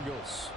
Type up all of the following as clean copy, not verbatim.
Bengals.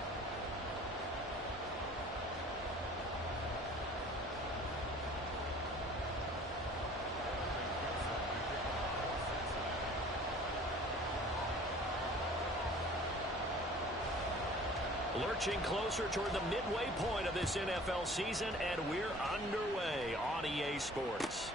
Lurching closer toward the midway point of this NFL season, and we're underway on EA Sports.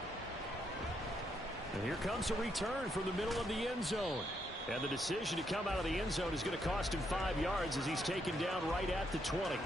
And here comes a return from the middle of the end zone. And the decision to come out of the end zone is going to cost him 5 yards as he's taken down right at the 20.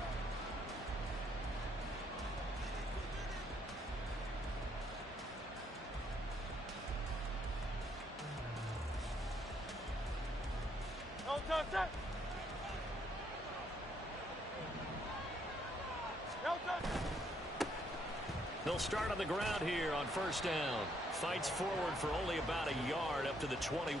They'll start on the ground here on first down. Fights forward for only about a yard up to the 21.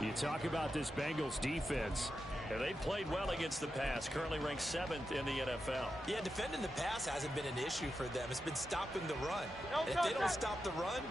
You talk about this Bengals defense. Yeah, they've played well against the pass, currently ranked 7th in the NFL. Yeah, defending the pass hasn't been an issue for them. It's been stopping the run. And if they don't stop the run,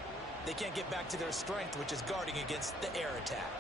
they can't get back to their strength, which is guarding against the air attack.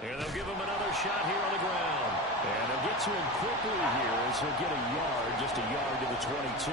And they'll give him another shot here on the ground. And they'll get to him quickly here as he'll get a yard, just a yard to the 22.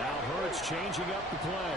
Now Hurts changing up the play.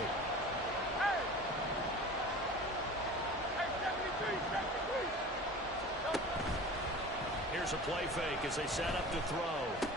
Here's a play fake as they set up to throw.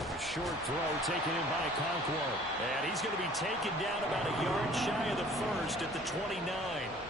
A short throw taken in by Conquo. And he's going to be taken down about a yard shy of the first at the 29.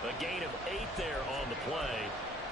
A gain of 8 there on the play.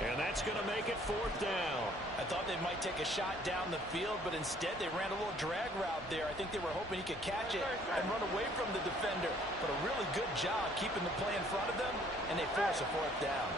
And that's going to make it 4th down. I thought they might take a shot down the field, but instead they ran a little drag route there. I think they were hoping he could catch it and run away from the defender. But a really good job keeping the play in front of them, and they force a 4th down.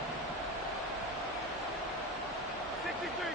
63.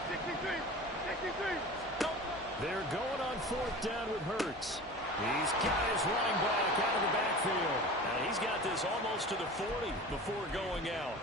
They're going on 4th down with Hurts. He's got his running back out of the backfield. And he's got this almost to the 40 before going out.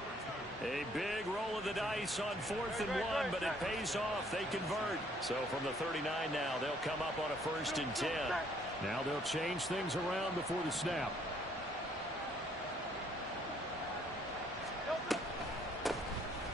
A big roll of the dice on 4th and 1, but it pays off. They convert. So from the 39 now, they'll come up on a 1st and 10. Now they'll change things around before the snap.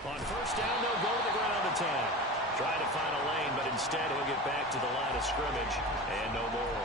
On 1st down, they'll go to the ground attack. Try to find a lane, but instead he'll get back to the line of scrimmage and no more.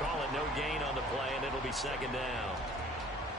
Call it no gain on the play, and it'll be 2nd down.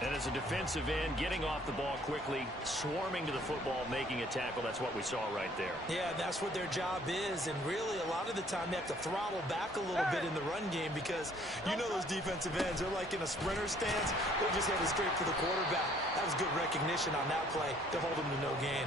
And as a defensive end, getting off the ball quickly, swarming to the football, making a tackle, that's what we saw right there. Yeah, that's what their job is, and really a lot of the time they have to throttle back a little bit in the run game because you know those defensive ends, they're like in a sprinter stance, they're just headed straight for the quarterback. That was good recognition on that play to hold them to no gain.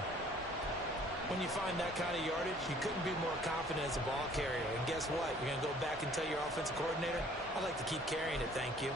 When you find that kind of yardage, you couldn't be more confident as a ball carrier. And guess what? You're going to go back and tell your offensive coordinator, I'd like to keep carrying it, thank you.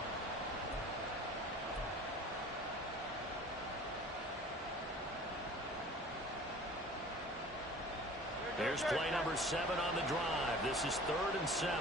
There's play number 7 on the drive. This is 3rd and 7.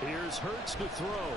Here's Hurts to throw.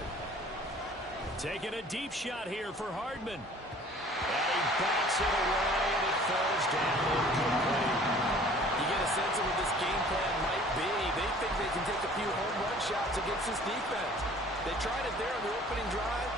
Taking a deep shot here for Hardman. And he backs it away, and it falls down incomplete. You get a sense of what this game plan might be. They think they can take a few home run shots against this defense. They tried it there on the opening drive,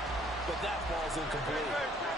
but that ball's incomplete.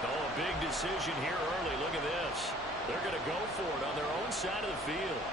Oh, a big decision here early. Look at this. They're going to go for it on their own side of the field.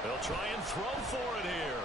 They'll try and throw for it here.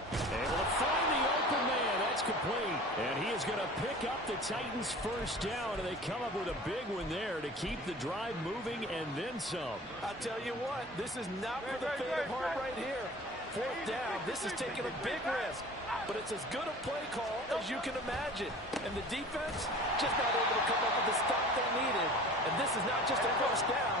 Able to find the open man. That's complete. And he is going to pick up the Titans' 1st down, and they come up with a big one there to keep the drive moving and then some. I'll tell you what, this is not for the faint of heart right here. 4th down, this is taking a big risk. But it's as good a play call as you can imagine. And the defense just not able to come up with the stop they needed. And this is not just a 1st down,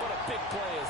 but a big play as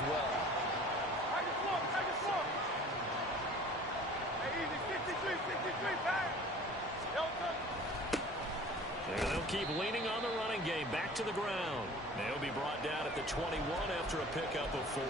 keep leaning on the running game. Back to the ground. They'll be brought down at the 21 after a pickup of 4.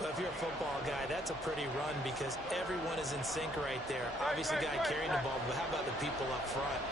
Well, if you're a football guy, that's a pretty run because everyone is in sync right there. Obviously, guy carrying the ball, but how about the people up front?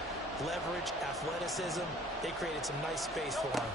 Leverage, athleticism, they created some nice space for him.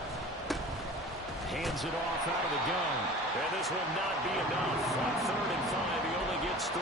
Hands it off out of the gun. And this will not be enough. On 3rd and 5, he only gets 3.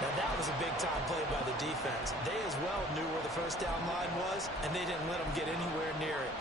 Now, that was a big-time play by the defense. They as well knew where the first down line was, and they didn't let them get anywhere near it.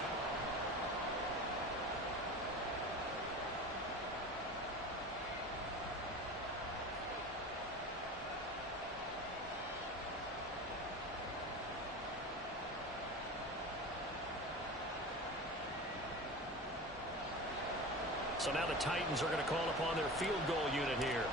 So now the Titans are going to call upon their field goal unit here.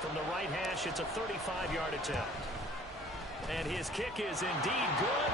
From the right hash, it's a 35-yard attempt. And his kick is indeed good.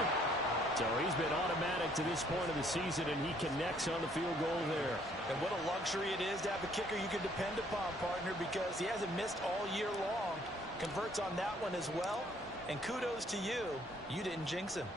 So he's been automatic to this point of the season, and he connects on the field goal there. And what a luxury it is to have a kicker you can depend upon, partner, because he hasn't missed all year long. Converts on that one as well. And kudos to you. You didn't jinx him.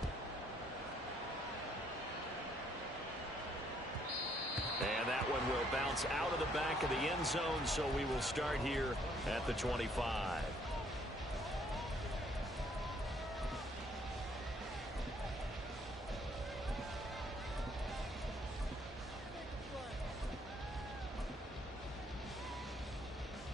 And that one will bounce out of the back of the end zone, so we will start here at the 25.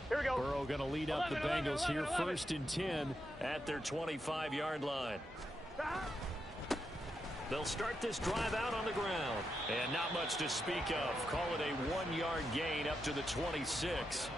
Here we go. Burrow going to lead up the Bengals here, 1st and 10 at their 25-yard line. They'll start this drive out on the ground. And not much to speak of. Call it a 1-yard gain up to the 26.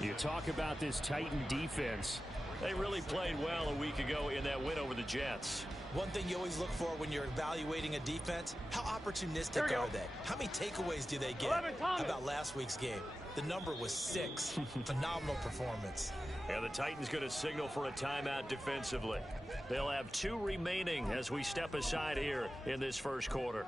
You talk about this Titan defense. They really played well a week ago in that win over the Jets. One thing you always look for when you're evaluating a defense, how opportunistic are they? How many takeaways do they get? How about last week's game? The number was 6. Phenomenal performance. And the Titans going to signal for a timeout defensively. They'll have 2 remaining as we step aside here in this first quarter.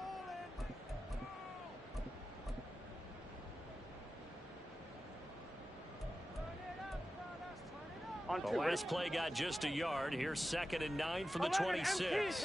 The last play got just a yard. Here's 2nd and 9 from the 26.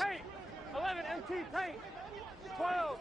11 MT tank. 12.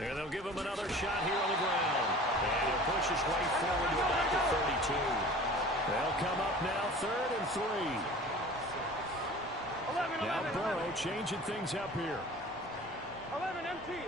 And they'll give him another shot here on the ground. And he'll push his way forward to about the 32. They'll come up now 3rd and 3. 11, now Burrow changing things up here. 11 MT.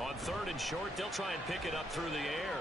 On 3rd and short, they'll try and pick it up through the air.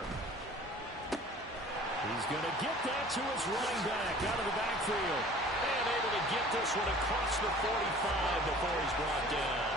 He's going to get that to his running back out of the backfield. And able to get this one across the 45 before he's brought down.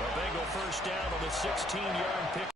A Bengal first down on the 16-yard pick.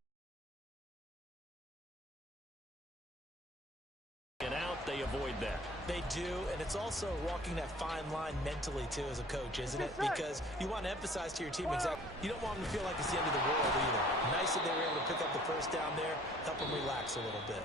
And out, they avoid that. They do, and it's also walking that fine line mentally, too, as a coach, isn't it? Because you want to emphasize to your team exactly. You don't want them to feel like it's the end of the world either. Nice that they were able to pick up the first down there, help them relax a little bit.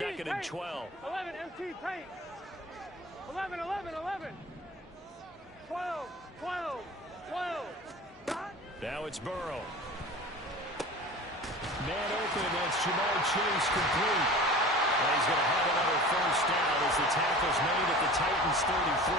Second and 12. 11 MT paint. 11. 12. Now it's Burrow. Man open, and that's Jamar Chase complete. And he's going to have another first down as the tackle's made at the Titans 33.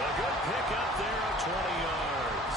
A good pick up there at 20 yards.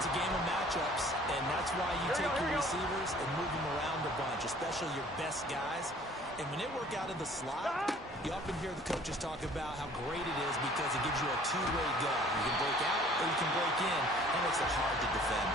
It's a game of matchups, and that's why you take your receivers and move them around a bunch, especially your best guys. And when they work out in the slot, you often hear the coaches talk about how great it is because it gives you a two-way go. You can break out or you can break in. That makes it hard to defend.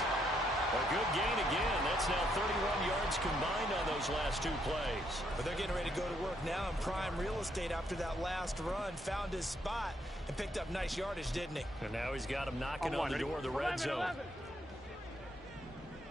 A good gain again. That's now 31 yards combined on those last 2 plays. But they're getting ready to go to work now in prime real estate after that last run. Found his spot and picked up nice yardage, didn't he? And now he's got him knocking on the door of the red zone.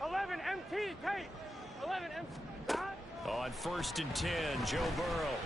11 MT, Tate. 11 MT. On 1st and 10, Joe Burrow.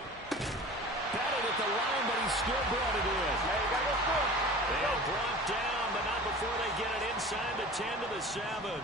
Batted at the line, but he still brought it in. Hey, you gotta go for it. And brought down, but not before they get it inside the 10 to the 7. 11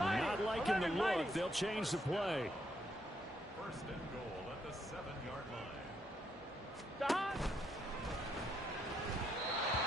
mighty. Not liking 11 the look. mighty. They'll change the play. 1st and goal at the 7-yard line. Stop.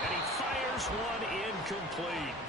And he fires one incomplete.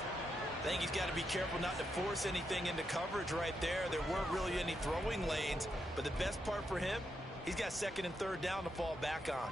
I think he's got to be careful not to force anything into coverage right there. There weren't really any throwing lanes, but the best part for him, he's got second and third down to fall back on.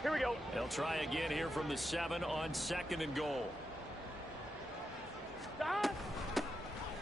Here we go. They'll try again here from the 7 on second and goal. Stop.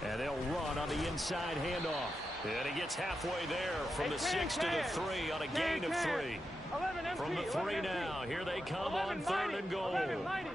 And they'll run on the inside handoff. And he gets halfway there from the 6 to the 3 on a gain of 3. 11 empty. From the 3 now, here they come on third and goal. 11 mighty.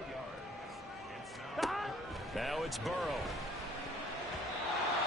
Stop. Now it's Burrow.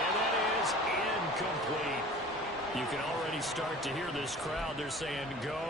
And that is incomplete. You can already start to hear this crowd. They're saying, go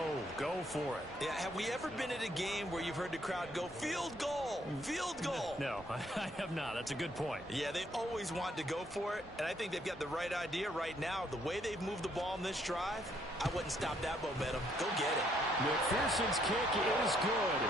for it. Yeah, have we ever been at a game where you've heard the crowd go, field goal, field goal? No, I have not. That's a good point. Yeah, they always want to go for it, and I think they've got the right idea right now. The way they've moved the ball in this drive, I wouldn't stop that momentum. Go get it. McPherson's kick is good.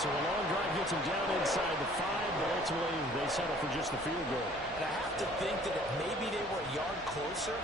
So a long drive gets him down inside the 5, but ultimately they settle for just the field goal. And I have to think that if maybe they were a yard closer,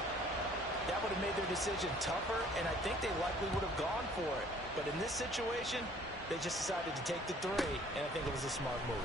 that would have made their decision tougher, and I think they likely would have gone for it. But in this situation, they just decided to take the 3, and I think it was a smart move.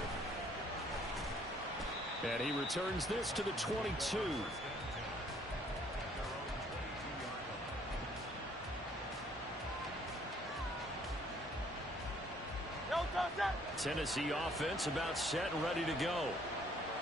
And he returns this to the 22. No, Tennessee offense about set and ready to go.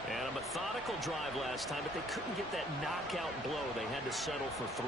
And a methodical drive last time, but they couldn't get that knockout blow. They had to settle for 3.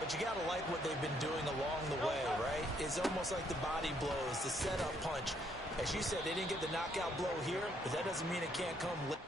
But you got to like what they've been doing along the way, right? It's almost like the body blows, the setup punch. As you said, they didn't get the knockout blow here, but that doesn't mean it can't come later.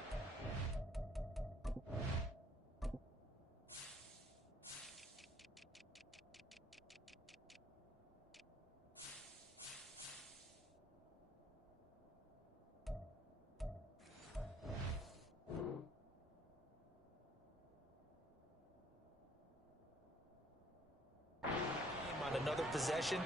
Another possession,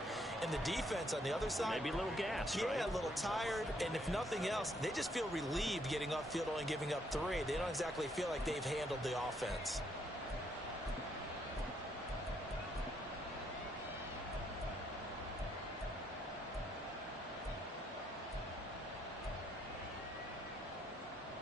and the defense on the other side, maybe a little gas, yeah, right? A little tired, and if nothing else, they just feel relieved getting upfield only giving up 3. They don't exactly feel like they've handled the offense.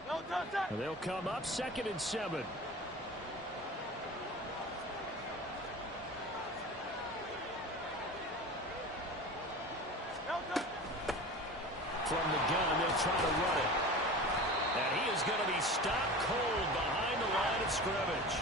No, they'll come up second and 7. From the gun, they'll try to run it. And he is going to be stopped cold behind the line of scrimmage.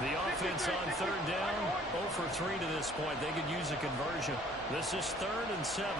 The offense on third down, 0 for 3 to this point. They could use a conversion. This is 3rd and 7.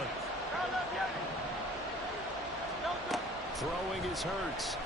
Throwing is Hurts.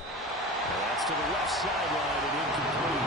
And that's to the left sideline and incomplete.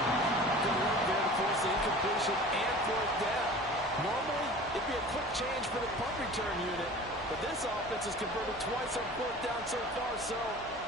Good work there to force the incompletion and 4th down. Normally, it'd be a quick change for the punt return unit, but this offense has converted twice on 4th down so far, so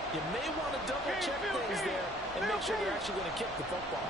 you may want to double-check things there and make sure they're actually going to kick the football.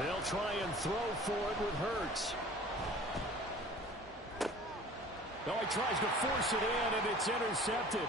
They'll try and throw for it with Hurts. Oh, he tries to force it in, and it's intercepted.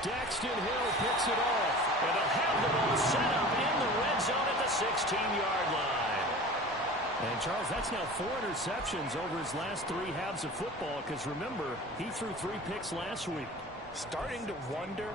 Daxton Hill picks it off, and they'll have the ball set up in the red zone at the 16-yard line. And, Charles, that's now 4 interceptions over his last 3 halves of football, because, remember, he threw 3 picks last week. Starting to wonder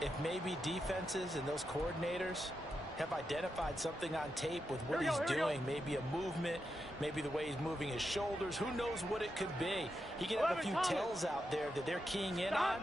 if maybe defenses and those coordinators have identified something on tape with what he's doing. Maybe a movement, maybe the way he's moving his shoulders. Who knows what it could be? He can have a few tells out there that they're keying in on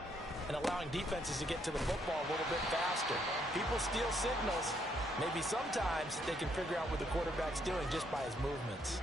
and allowing defenses to get to the football a little bit faster. People steal signals. Maybe sometimes they can figure out what the quarterback's doing just by his movements.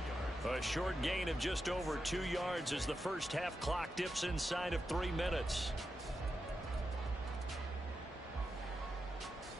A short gain of just over 2 yards as the first half clock dips inside of 3 minutes.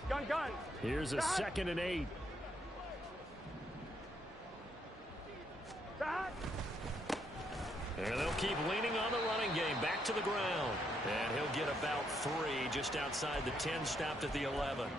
Gun. Here's a 2nd and 8. And they'll keep leaning on the running game. Back to the ground. And he'll get about 3 just outside the 10, stopped at the 11.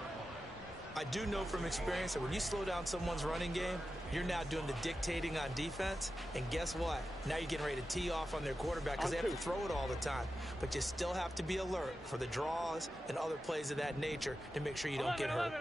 I do know from experience that when you slow down someone's running game, you're now doing the dictating on defense. And guess what? Now you're getting ready to tee off on their quarterback because they have to throw it all the time. But you still have to be alert for the draws and other plays of that nature to make sure you don't get hurt.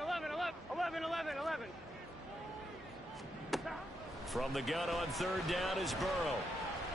11. From the gun on third down is Burrow.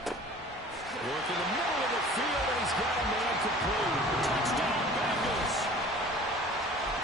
Work in the middle of the field, and he's got a man complete. Touchdown, Bengals.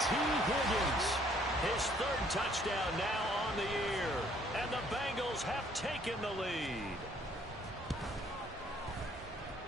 T. Higgins, his third touchdown now on the year. And the Bengals have taken the lead.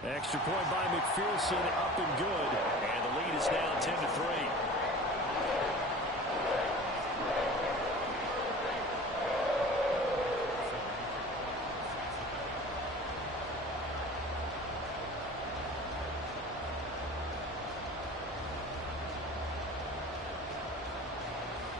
Extra point by McPherson, up and good. And the lead is now 10-3.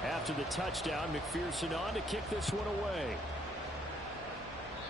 After the touchdown, McPherson on to kick this one away.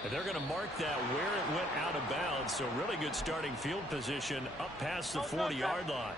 And they're going to mark that where it went out of bounds, so really good starting field position up past the 40-yard line.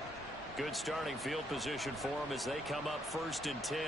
Good starting field position for them as they come up 1st and 10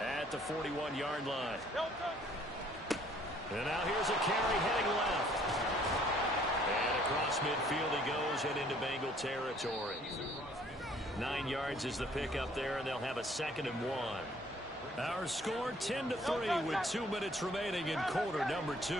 at the 41-yard line. And now here's a carry heading left. And across midfield he goes and into Bengal territory. 9 yards is the pickup there, and they'll have a 2nd and 1. Our score 10-3 with 2 minutes remaining in quarter number 2.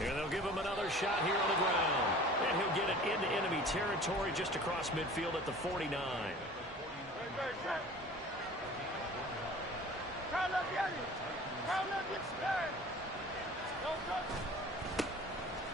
And they'll give him another shot here on the ground. And he'll get it into enemy territory just across midfield at the 49.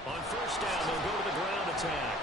On first down, they'll go to the ground attack.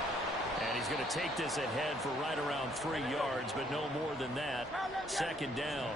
And he's going to take this ahead for right around 3 yards, but no more than that. 2nd down.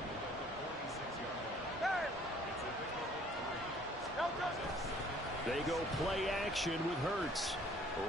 They go play action with Hurts.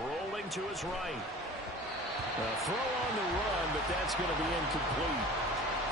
Rolling to his right. Throw on the run, but that's going to be incomplete.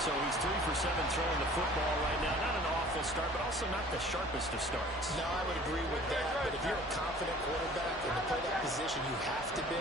So he's 3 for 7 throwing the football right now. Not an awful start, but also not the sharpest of starts. No, I would agree with that. But if you're a confident quarterback and to play that position, you have to be.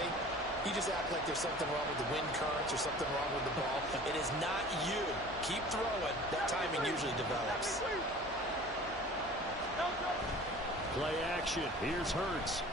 You just act like there's something wrong with the wind currents or something wrong with the ball. It is not you. Keep throwing. That timing usually develops. Play action. Here's Hurts.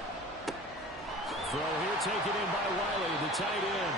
Throw here taken in by Wiley, the tight end.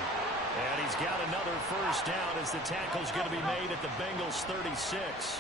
And he's got another first down as the tackle's going to be made at the Bengals 36.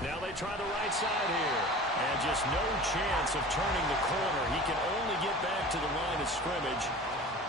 Now they try the right side here. And just no chance of turning the corner. He can only get back to the line of scrimmage.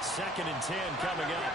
2nd and 10 coming up.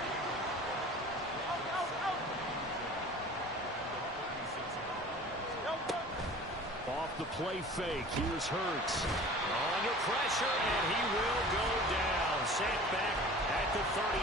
Off the play fake. Here's Hurts. Under pressure, and he will go down. Sent back at the 38.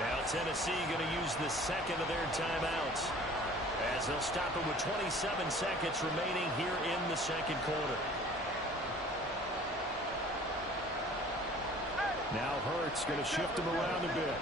Now Tennessee going to use the 2nd of their timeouts, as they'll stop it with 27 seconds remaining here in the 2nd quarter. Now Hurts going to shift him around a bit.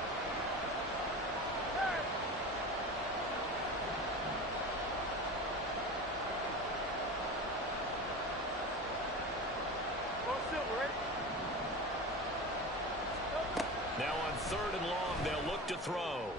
Now on 3rd and long, they'll look to throw.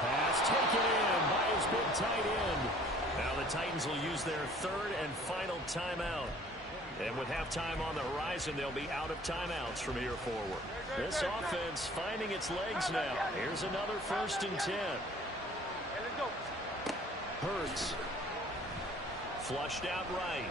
Pass taken in by his big tight end. Now the Titans will use their 3rd and final timeout. And with halftime on the horizon, they'll be out of timeouts from here forward. This offense finding its legs now. Here's another 1st and 10. Hurts. Flushed out right.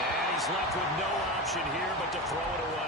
And he's left with no option here but to throw it away.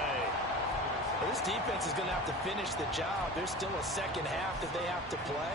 Well, this defense is going to have to finish the job. There's still a 2nd half that they have to play.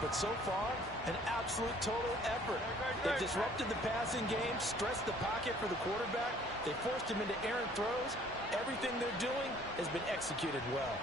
But so far, an absolute total effort. They've disrupted the passing game, stressed the pocket for the quarterback. They forced him into errant throws. Everything they're doing has been executed well.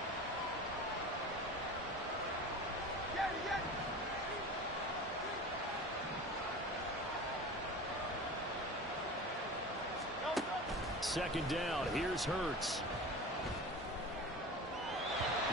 Second down. Here's Hurts.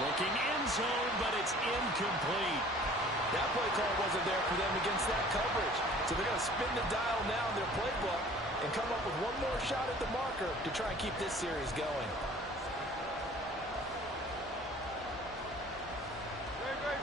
Looking end zone, but it's incomplete. That play call wasn't there for them against that coverage. So they're going to spin the dial now in their playbook and come up with one more shot at the marker to try and keep this series going.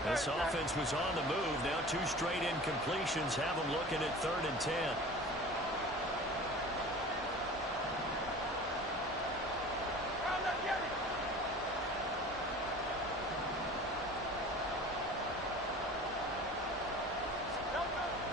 This offense was on the move. Now 2 straight incompletions have them looking at 3rd and 10.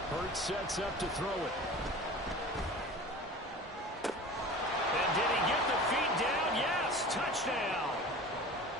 Hurts sets up to throw it. And did he get the feet down? Yes, touchdown.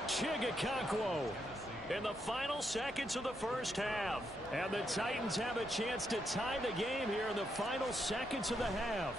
Chigakonkwo in the final seconds of the first half. And the Titans have a chance to tie the game here in the final seconds of the half.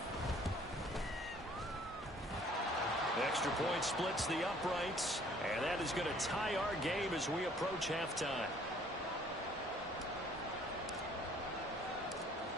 Extra point splits the uprights, and that is going to tie our game as we approach halftime.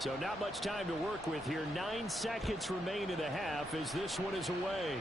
So not much time to work with here. 9 seconds remain in the half as this one is away.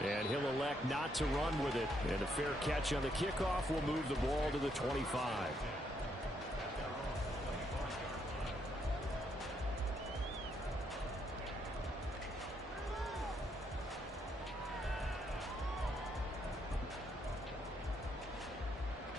And he'll elect not to run with it. And a fair catch on the kickoff will move the ball to the 25.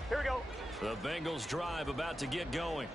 Here we go. The Bengals drive about to get going.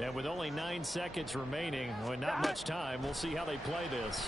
And with only 9 seconds remaining, with not much time, we'll see how they play this.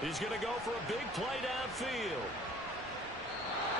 He's going to go for a big play downfield.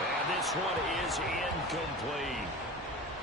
And this one is incomplete.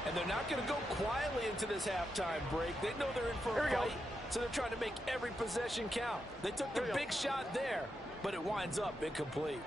And they're not going to go quietly into this halftime break. They know they're in for a fight, so they're trying to make every possession count. They took the big shot there, but it winds up incomplete.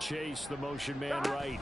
Chase, the motion man right.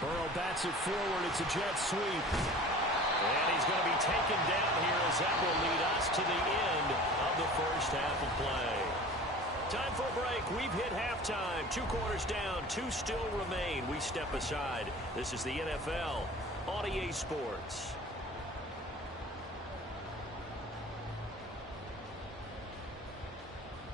Burrow bats it forward. It's a jet sweep. And he's going to be taken down here as that will lead us to the end of the first half of play. Time for a break. We've hit halftime. 2 quarters down. 2 still remain. We step aside. This is the NFL on EA Sports.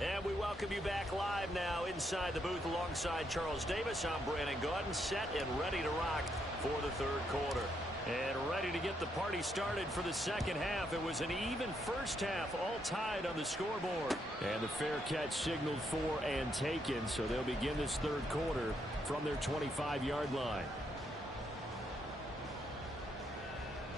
And we welcome you back live now inside the booth alongside Charles Davis. I'm Brandon Gaudin, set and ready to rock for the 3rd quarter. And ready to get the party started for the second half. It was an even first half, all tied on the scoreboard. And the fair catch signaled for and taken, so they'll begin this 3rd quarter from their 25-yard line.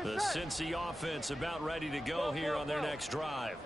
The Cincy offense about ready to go here on their next drive.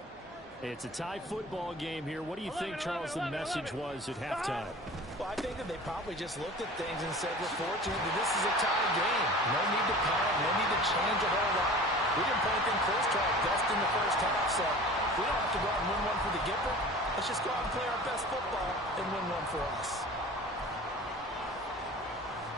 It's a tie football game here. What do you think, Charles, the message was at halftime? Well, I think that they probably just looked at things and said, we're fortunate that this is a tie game. No need to panic, no need to change a whole lot. We didn't play anything close to our best in the first half, so we don't have to go out and win one for the Gipper. Let's just go out and play our best football and win one for us.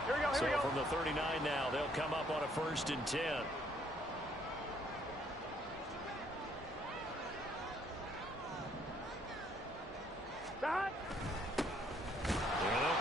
Here we go, here we go. So from the 39 now, they'll come up on a 1st and 10. They'll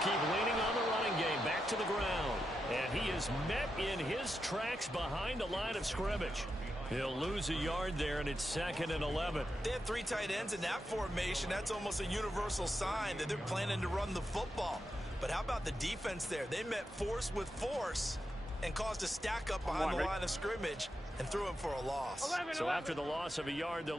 keep leaning on the running game. Back to the ground. And he is met in his tracks behind the line of scrimmage. He'll lose a yard there, and it's 2nd and 11. They have 3 tight ends in that formation. That's almost a universal sign that they're planning to run the football. But how about the defense there? They met force with force and caused a stack up behind the line of scrimmage and threw him for a loss. 11, So 11. after the loss of a yard, they'll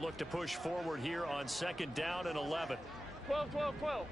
look to push forward here on 2nd down and 11. 12, 12, 12.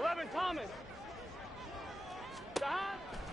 11, Thomas.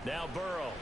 Now Burrow.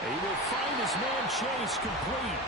He will find his man Chase complete.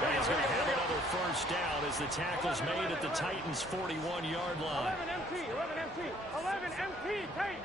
And he's going to have another first down as the tackle's made at the Titans' 41-yard line. 11 MT, 11 MT, 11 MT, tight.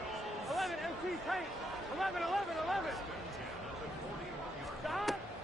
11 MT, tight. 11, 11, 11.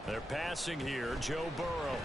They're passing here, Joe Burrow.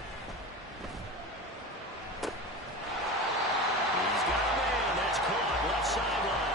He's got a man. That's caught left sideline.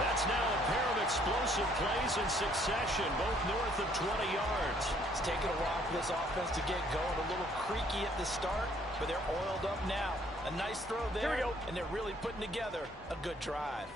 That's now a pair of explosive plays in succession, both north of 20 yards. It's taken a while for this offense to get going. A little creaky at the start, but they're oiled up now. A nice throw there, and they're really putting together a good drive.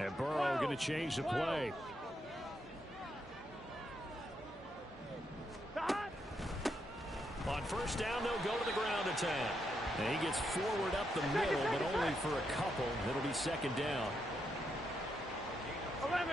And Burrow going to change the play. On first down, they'll go to the ground attack. And he gets forward up the middle, but only for a couple. It'll be second down.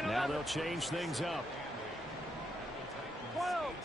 Now they'll change things up. 12.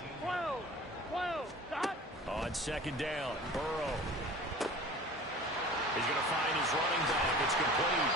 On second down, Burrow. He's going to find his running back. It's complete.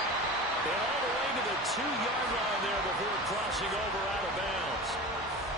And all the way to the 2-yard line there before crossing over out of bounds.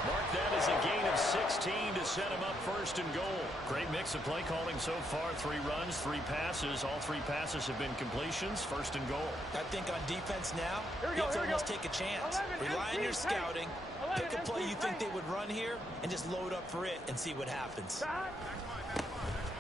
Mark that as a gain of 16 to set him up first and goal. Great mix of play calling so far. 3 runs, 3 passes. All 3 passes have been completions. First and goal. I think on defense now, you have to almost take a chance. Rely on your scouting. Pick a play you think they would run here and just load up for it and see what happens.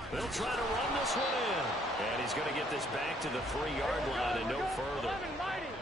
They'll try to run this one in. And he's going to get this back to the 3-yard line and no further.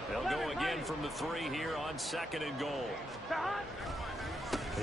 They'll go again from the 3 here on second and goal.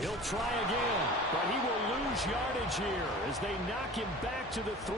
He'll try again, but he will lose yardage here as they knock him back to the 3.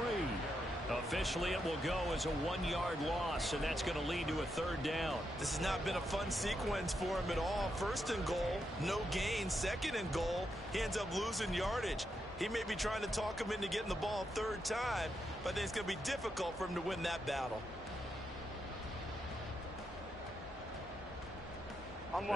Officially, it will go as a 1-yard loss, and that's going to lead to a 3rd down. This has not been a fun sequence for him at all. First and goal, no gain. Second and goal, he ends up losing yardage. He may be trying to talk him into getting the ball 3rd time, but I think it's going to be difficult for him to win that battle.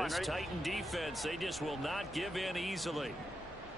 This Titan defense, they just will not give in easily.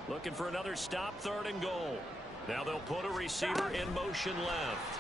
Looking for another stop, 3rd and goal. Now they'll put a receiver in motion left.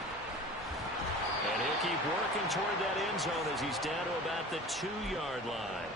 And he'll keep working toward that end zone as he's down to about the 2-yard line.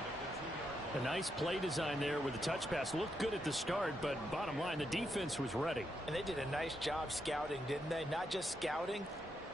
A nice play design there with the touch pass. Looked good at the start, but bottom line, the defense was ready. And they did a nice job scouting, didn't they? Not just scouting,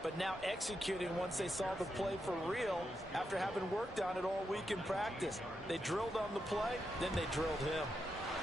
but now executing once they saw the play for real after having worked on it all week in practice. They drilled on the play, then they drilled him.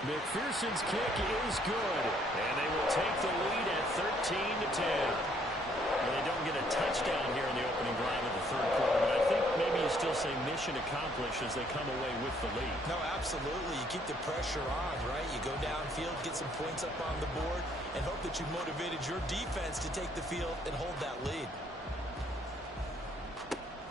McPherson's kick is good, and they will take the lead at 13-10. Well, they don't get a touchdown here in the opening drive of the 3rd quarter, but I think maybe you still say mission accomplished as they come away with the lead. No, absolutely. You keep the pressure on, right? You go downfield, get some points up on the board, and hope that you motivated your defense to take the field and hold that lead.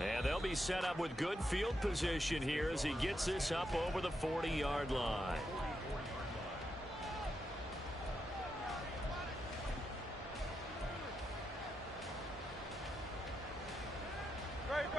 And they'll be set up with good field position here as he gets this up over the 40-yard line.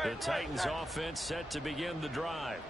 The Titans offense set to begin the drive.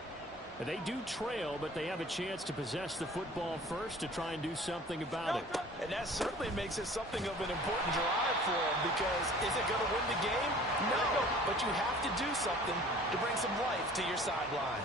They do trail, but they have a chance to possess the football first to try and do something about it. And that certainly makes it something of an important drive for them, because is it going to win the game? No, but you have to do something to bring some life to your sideline.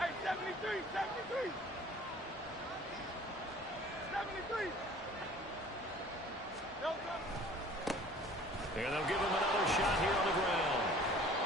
Hey, 73, 73. 73. And they'll give him another shot here on the ground.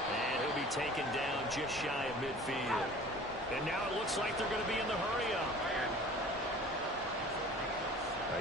And he'll be taken down just shy of midfield. And now it looks like they're going to be in the hurry-up.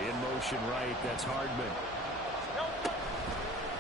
In motion right, that's Hardman.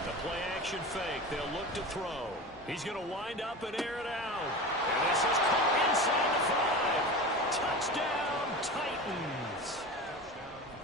The play-action fake. They'll look to throw. He's going to wind up and air it out. And this is caught inside the 5. Touchdown, Titans.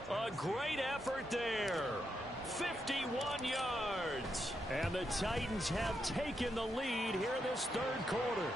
A great effort there. 51 yards. And the Titans have taken the lead here in this 3rd quarter.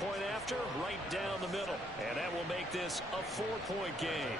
Point after, right down the middle. And that will make this a 4-point game.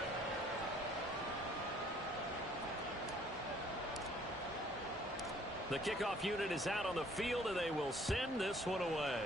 The kickoff unit is out on the field, and they will send this one away.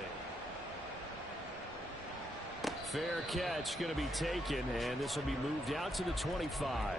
Fair catch going to be taken, and this will be moved out to the 25.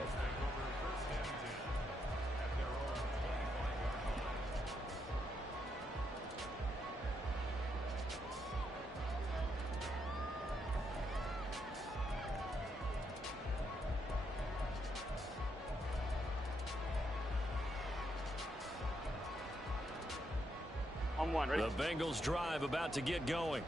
On 1, ready? The Bengals drive about to get going.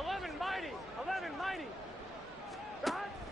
11 mighty. 11 mighty.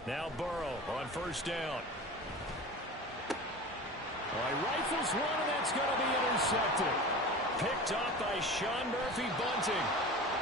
Now Burrow on first down. Well, he rifles one, and that's going to be intercepted. Picked off by Sean Murphy-Bunting.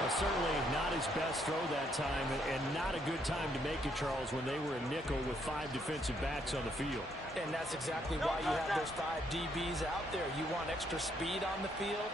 Well, certainly not his best throw that time, and not a good time to make it, Charles, when they were in nickel with 5 defensive backs on the field. And that's exactly why you have those 5 DBs out there. You want extra speed on the field,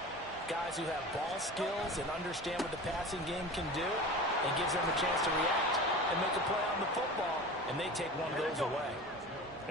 guys who have ball skills and understand what the passing game can do, and gives them a chance to react and make a play on the football, and they take one of those away.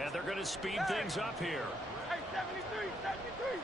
And they're going to speed things up here. Hey, 73, 73.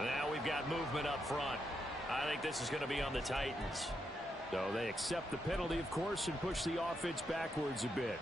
Now we've got movement up front. I think this is going to be on the Titans. So they accept the penalty, of course, and push the offense backwards a bit.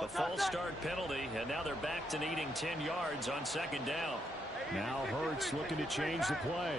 A false start penalty, and now they're back to needing 10 yards on second down. Now Hurts looking to change the play.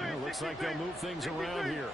It looks like they'll move things around here.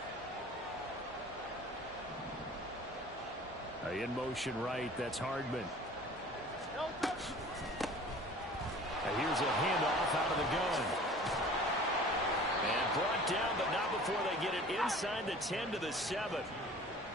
In motion right, that's Hardman. Here's a handoff out of the gun. And brought down, but not before they get it inside the 10 to the 7.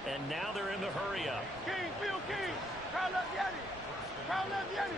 And now they're in the hurry-up. King, Phil King. Crowd left Yanni. Crowd left Yanni.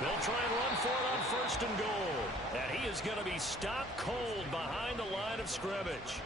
They'll try and run for it on first and goal. And he is going to be stopped cold behind the line of scrimmage.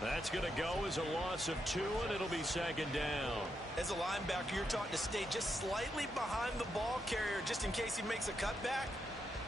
That's going to go as a loss of 2, and it'll be second down. As a linebacker, you're taught to stay just slightly behind the ball carrier just in case he makes a cutback.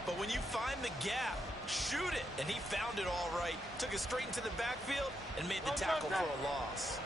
But when you find the gap, shoot it. And he found it all right. Took it straight into the backfield and made the tackle for a loss.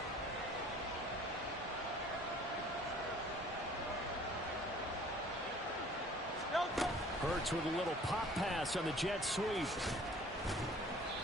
Hurts with a little pop pass on the jet sweep.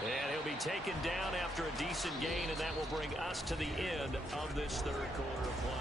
And he'll be taken down after a decent gain, and that will bring us to the end of this third quarter of play.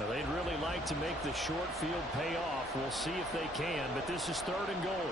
Now, they'd really like to make the short field pay off. We'll see if they can, but this is third and goal.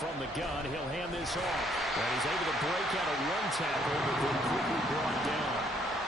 From the gun, he'll hand this off. And he's able to break out a one tackle, but then quickly brought down.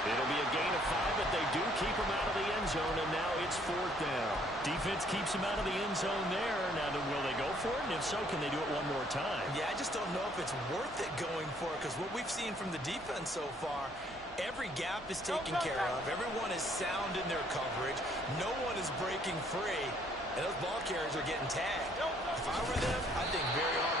It'll be a gain of 5, but they do keep him out of the end zone, and now it's fourth down. Defense keeps him out of the end zone there. Now, will they go for it? And if so, can they do it one more time? Yeah, I just don't know if it's worth it going for it, because what we've seen from the defense so far, every gap is taken care of. Everyone is sound in their coverage. No one is breaking free. And those ball carriers are getting tagged. If I were them, I'd think very hard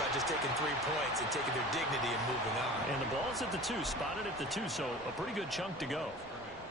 about just taking 3 points and taking their dignity and moving on. And the ball's at the 2, spotted at the 2, so a pretty good chunk to go.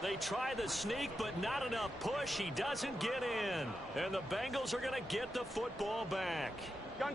They try the sneak, but not enough push. He doesn't get in. And the Bengals are going to get the football back. Gun.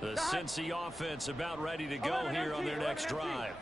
The Cincy offense about ready to go here on their next drive.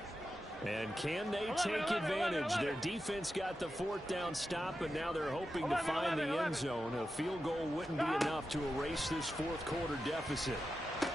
And can they take advantage? Their defense got the fourth down stop, and now they're hoping to find the end zone. A field goal wouldn't be enough to erase this fourth quarter deficit. A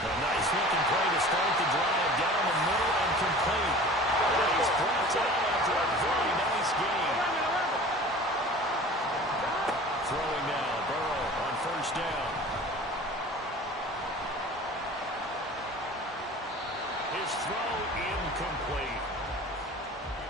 nice looking play to start the drive down the middle and complete. And he's brought down after a very nice game. Throwing now, Burrow on first down. His throw incomplete.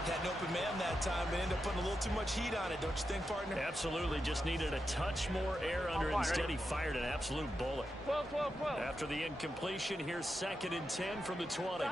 Had an open man that time, but ended up putting a little too much heat on it, don't you think, partner? Absolutely. Just needed a touch more air under it. Instead, he fired an absolute bullet. 12. After the incompletion, here's 2nd and 10 from the 20.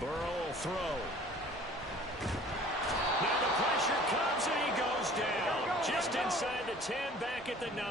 Burrow will throw. Now the pressure comes, and he goes down. Just inside the 10, back at the 9.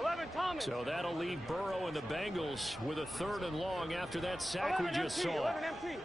11, Thomas. So that'll leave Burrow and the Bengals with a 3rd and long after that sack we just saw. 11 empty.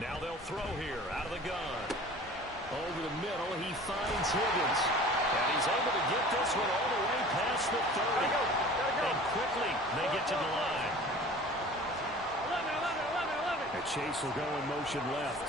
Now they'll throw here out of the gun. Over the middle, he finds Higgins. And he's able to get this one all the way past the 30. And quickly, they get to the line. 11. And Chase will go in motion left.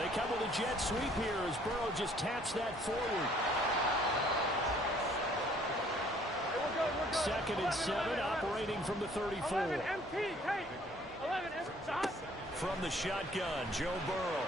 They come with a jet sweep here as Burrow just taps that forward. 2nd and 7, operating from the 34. 11 MT, take. 11 MT, stop. From the shotgun, Joe Burrow.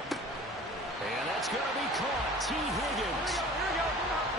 And that's going to be caught. T. Higgins. Here we go.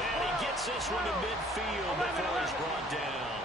And he gets this one to midfield before he's brought down.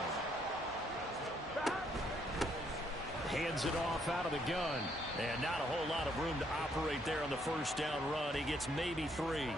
Hands it off out of the gun. And not a whole lot of room to operate there on the first down run. He gets maybe 3.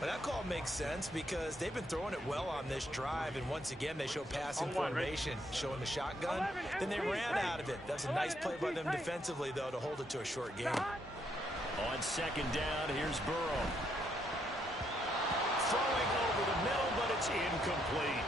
But that call makes sense because they've been throwing it well on this drive, and once again they show passing formation, showing the shotgun. Then they ran out of it. That's a nice play by them defensively, though, to hold it to a short game. On 2nd down, here's Burrow. Throwing over the middle, but it's incomplete.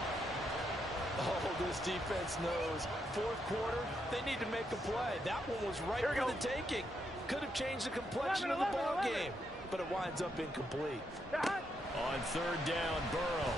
Oh, this defense knows. 4th quarter, they need to make a play. That one was right for the taking. Could have changed the complexion of the ball game, but it winds up incomplete. On 3rd down, Burrow.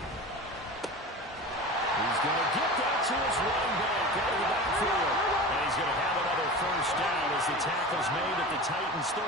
He's going to get that to his running back out of the backfield. And he's going to have another first down as the tackle's made at the Titans' 35.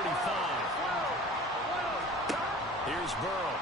Here's Burrow.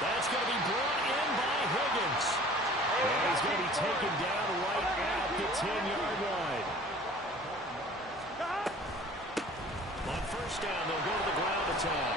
That's going to be brought in by Higgins. And he's going to be taken down right at the 10-yard line. On first down, they'll go to the ground attack.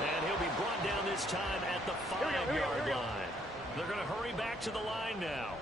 And he'll be brought down this time at the 5-yard line. They're going to hurry back to the line now.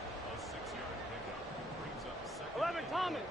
11 Thomas.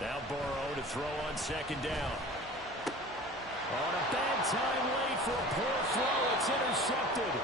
Now Burrow to throw on 2nd down. On a bad time late for a poor throw. It's intercepted.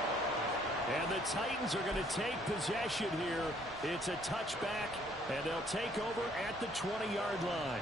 And the Titans are going to take possession here. It's a touchback, and they'll take over at the 20-yard line.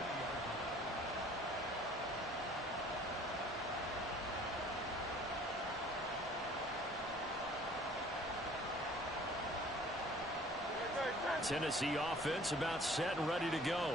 Tennessee offense about set and ready to go.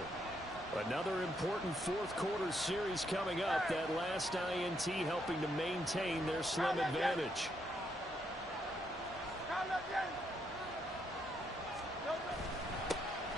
Another important 4th quarter series coming up. That last INT helping to maintain their slim advantage.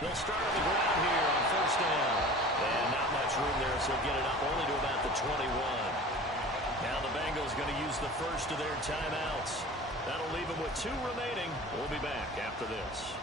They'll start on the ground here on 1st down. And not much room there, so he'll get it up only to about the 21. Now the Bengals going to use the first of their timeouts. That'll leave them with 2 remaining. We'll be back after this.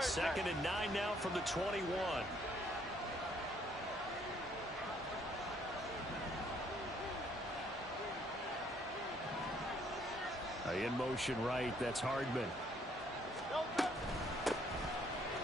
Second and 9 now from the 21. In motion right, that's Hardman.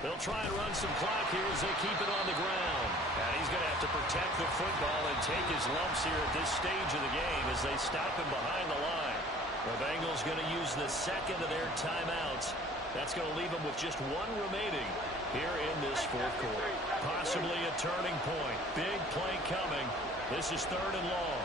They'll try and run some clock here as they keep it on the ground. And he's going to have to protect the football and take his lumps here at this stage of the game as they stop him behind the line. The Bengals going to use the 2nd of their timeouts. That's going to leave them with just 1 remaining here in this 4th quarter. Possibly a turning point. Big play coming. This is 3rd and long.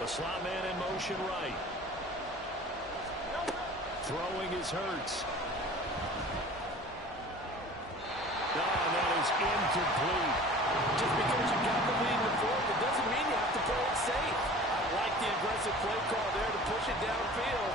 The slot man in motion right. Throwing is Hurts. Oh, that is incomplete. Just because you got the lead in the 4th, it doesn't mean you have to play it safe. I like the aggressive play call there to push it downfield.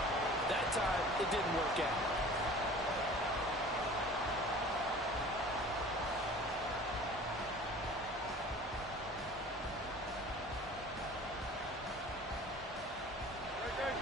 That time, it didn't work out.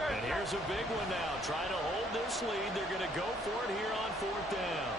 And here's a big one now. Trying to hold this lead. They're going to go for it here on 4th down.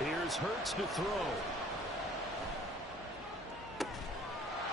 Here's Hurts to throw.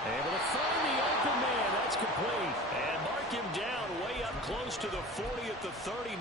Able to find the open man. That's complete. And mark him down way up close to the 40 at the 39.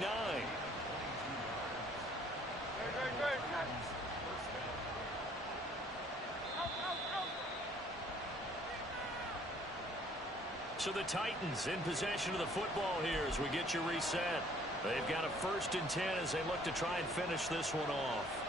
So the Titans in possession of the football here as we get you reset. They've got a 1st and 10 as they look to try and finish this one off.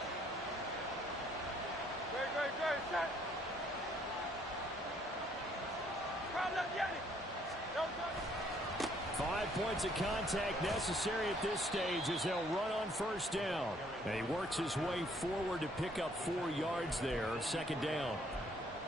5 points of contact necessary at this stage as they'll run on 1st down. And he works his way forward to pick up 4 yards there. 2nd down.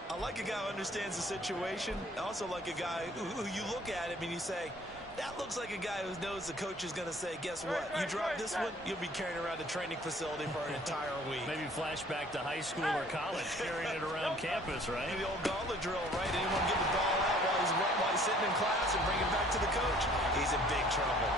I like a guy who understands the situation. I also like a guy who you look at him and you say, that looks like a guy who knows the coach is going to say, guess what? You drop this one, you'll be carrying around the training facility for an entire week. Maybe flashback to high school or college, carrying it around campus, right? The old gauntlet drill, right? Anyone get the ball out while he's sitting in class and bring it back to the coach? He's in big trouble.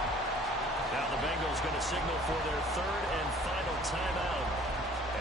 Now the Bengals going to signal for their third and final timeout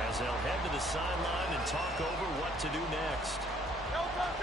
as they'll head to the sideline and talk over what to do next.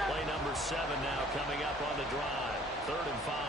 Play number 7 now coming up on the drive. 3rd and 5.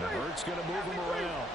Now Hurts going to move him around.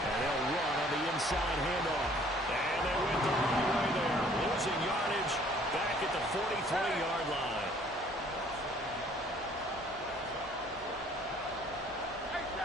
And they'll run on the inside handoff. And they went the wrong way there. Losing yardage back at the 43-yard line.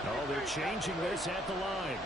Oh, they're changing this at the line.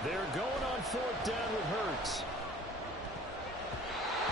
They're going on 4th down with Hurts.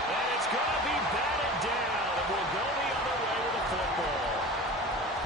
And it's going to be batted down. It will go the other way with the football.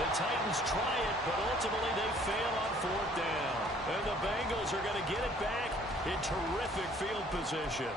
The Titans try it, but ultimately they fail on 4th down. And the Bengals are going to get it back in terrific field position.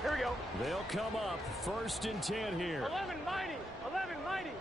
Here we go. They'll come up 1st and 10 here. 11 mighty. 11 mighty.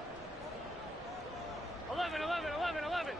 11, 11, 11, 11.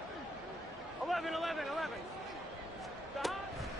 11, 11, 11.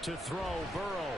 To throw, Burrow.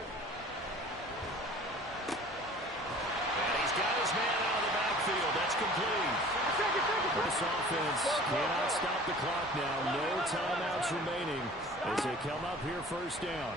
And he's got his man out of the backfield. That's complete. This offense cannot stop the clock now. No timeouts remaining as they come up here 1st down.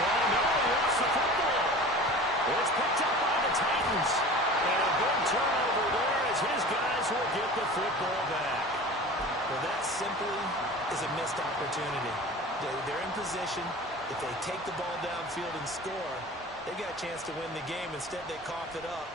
Oh, no, he lost the football. It's picked up by the Titans. And a big turnover there as his guys will get the football back. Well, that simply is a missed opportunity. They're in position. If they take the ball downfield and score, they got a chance to win the game. Instead, they cough it up.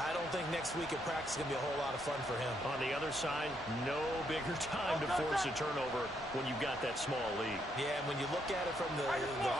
I don't think next week at practice is going to be a whole lot of fun for him. On the other side, no bigger time to force a turnover when you've got that small lead. Yeah, and when you look at it from the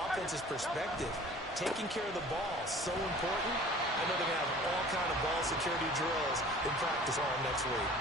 offense's perspective, taking care of the ball is so important. I know they're going to have all kind of ball security drills in practice all next week.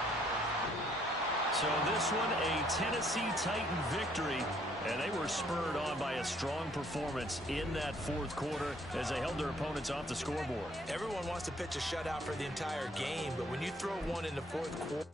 So this one, a Tennessee Titan victory, and they were spurred on by a strong performance in that 4th quarter as they held their opponents off the scoreboard. Everyone wants to pitch a shutout for the entire game, but when you throw one in the 4th quarter,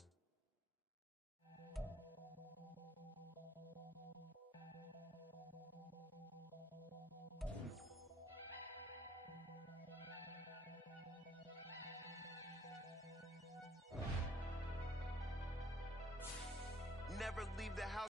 never leave the house.